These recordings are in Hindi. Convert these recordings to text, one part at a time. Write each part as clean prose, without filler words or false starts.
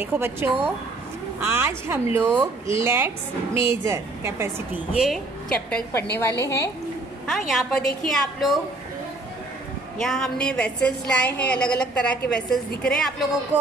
देखो बच्चों, आज हम लोग लेट्स मेजर कैपेसिटी ये चैप्टर पढ़ने वाले हैं। हाँ, यहाँ पर देखिए आप लोग, यहाँ हमने वेसल्स लाए हैं। अलग अलग तरह के वेसल्स दिख रहे हैं आप लोगों को?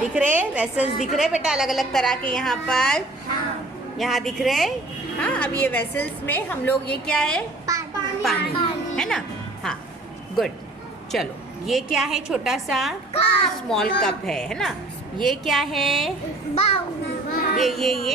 दिख रहे वेसल्स दिख रहे बेटा? अलग अलग तरह के यहाँ पर यहाँ दिख रहे। हाँ, अब ये वेसल्स में हम लोग, ये क्या है? पानी है ना? हाँ, गुड। चलो, ये क्या है? छोटा सा स्मॉल कप है ना? ये क्या है? ये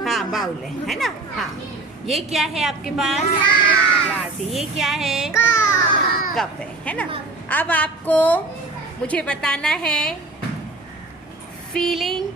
हाँ, बाउल है ना? हाँ, ये क्या है आपके पास? ग्लास है। ये क्या है? कप है ना? अब आपको मुझे बताना है, फिलिंग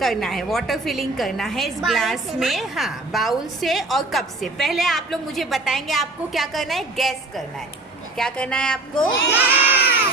करना है, वाटर फिलिंग करना है इस ग्लास में। हाँ, बाउल से और कप से। पहले आप लोग मुझे बताएंगे आपको क्या करना है? गैस करना है। क्या करना है आपको?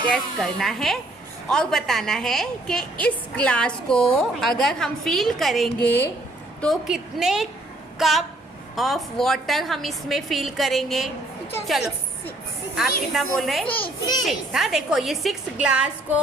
गैस करना है और बताना है कि इस ग्लास को अगर हम फिल करेंगे तो कितने कप ऑफ वाटर हम इसमें फिल करेंगे। चलो, आप कितना बोल रहे हैं? 6। हाँ, देखो ये 6 ग्लास को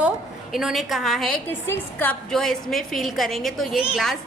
इन्होंने कहा है कि 6 कप जो है इसमें फिल करेंगे तो ये ग्लास।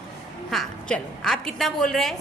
हाँ, चलो, आप कितना बोल रहे हैं?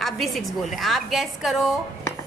आप भी 6 बोल रहे हैं। आप गैस करो।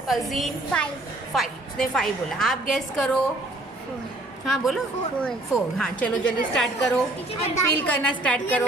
फजीन 5। उसने 5 बोला। आप गैस करो। हाँ, बोलो 4। हाँ, चलो जल्दी स्टार्ट करो, फील करना स्टार्ट करो।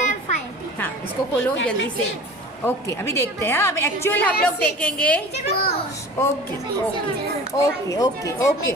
हाँ, इसको खोलो जल्दी से। ओके, अभी देखते हैं। अब एक्चुअल हम लोग देखेंगे। Okay okay okay okay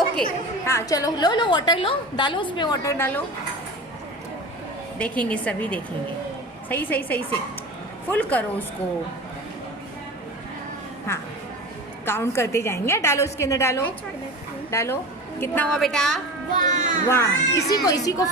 okay. हाँ, चलो लो वाटर लो, डालो उसमें, वाटर डालो। देखेंगे, सभी देखेंगे। सही से फुल करो उसको। हाँ, काउंट करते जाएंगे। डालो उसके अंदर, डालो। कितना हुआ बेटा? 1। इसी को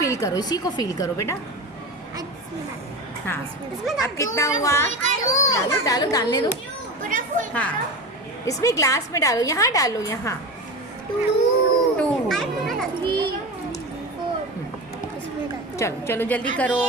फील करो बेटा। हाँ, अब कितना हुआ? डालो, डालने दो। हाँ, इसमें ग्लास में डालो, यहाँ डालो, यहाँ 2। चलो जल्दी करो।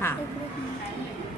हाँ,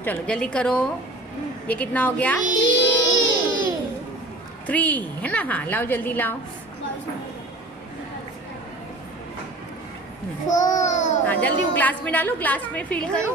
चलो जल्दी करो। ये कितना हो गया? 3 है ना? हाँ, लाओ जल्दी लाओ। हाँ, जल्दी वो ग्लास में डालो, ग्लास में फिल करो।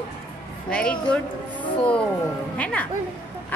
Very good. 4 है ना?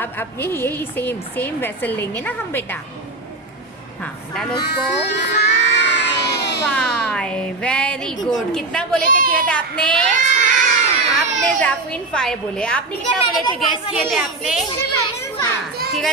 अब यही सेम वेसल लेंगे ना हम बेटा। हाँ, डालो उसको। 5। Very good. कितना बोले थे? किया था आपने जाफरीन 5 बोले। आपने कितना बोले थे? गैस किए थे आपने? हाँ, ठीक है।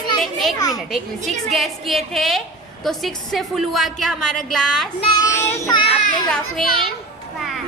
एक मिनट 6 गैस किए थे तो 6 से फुल हुआ क्या हमारा ग्लास? आपने जाफरीन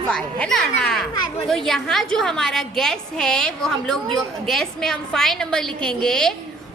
5 है ना? हाँ, तो यहाँ जो हमारा गैस है वो हम लोग गैस में हम 5 नंबर लिखेंगे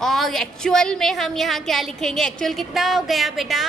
और एक्चुअल में हम यहाँ क्या लिखेंगे? एक्चुअल कितना हो गया बेटा?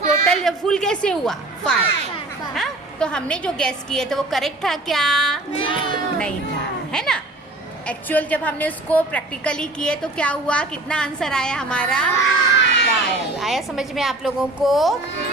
टोटल फुल कैसे हुआ? 5। हाँ, तो हमने जो गैस किए थे वो करेक्ट था क्या? नहीं था, है ना? एक्चुअल जब हमने उसको प्रैक्टिकली किए तो क्या हुआ? कितना आंसर आया हमारा? 5 आया। समझ में आप लोगों को?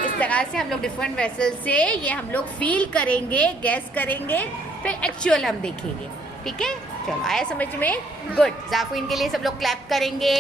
इस तरह से हम लोग डिफरेंट वेसल से ये हम लोग फील करेंगे, गैस करेंगे, फिर एक्चुअल हम देखेंगे। ठीक है, चलो, आया समझ में? गुड। जाफरीन के लिए सब लोग क्लैप करेंगे।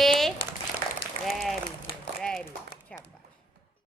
वेरी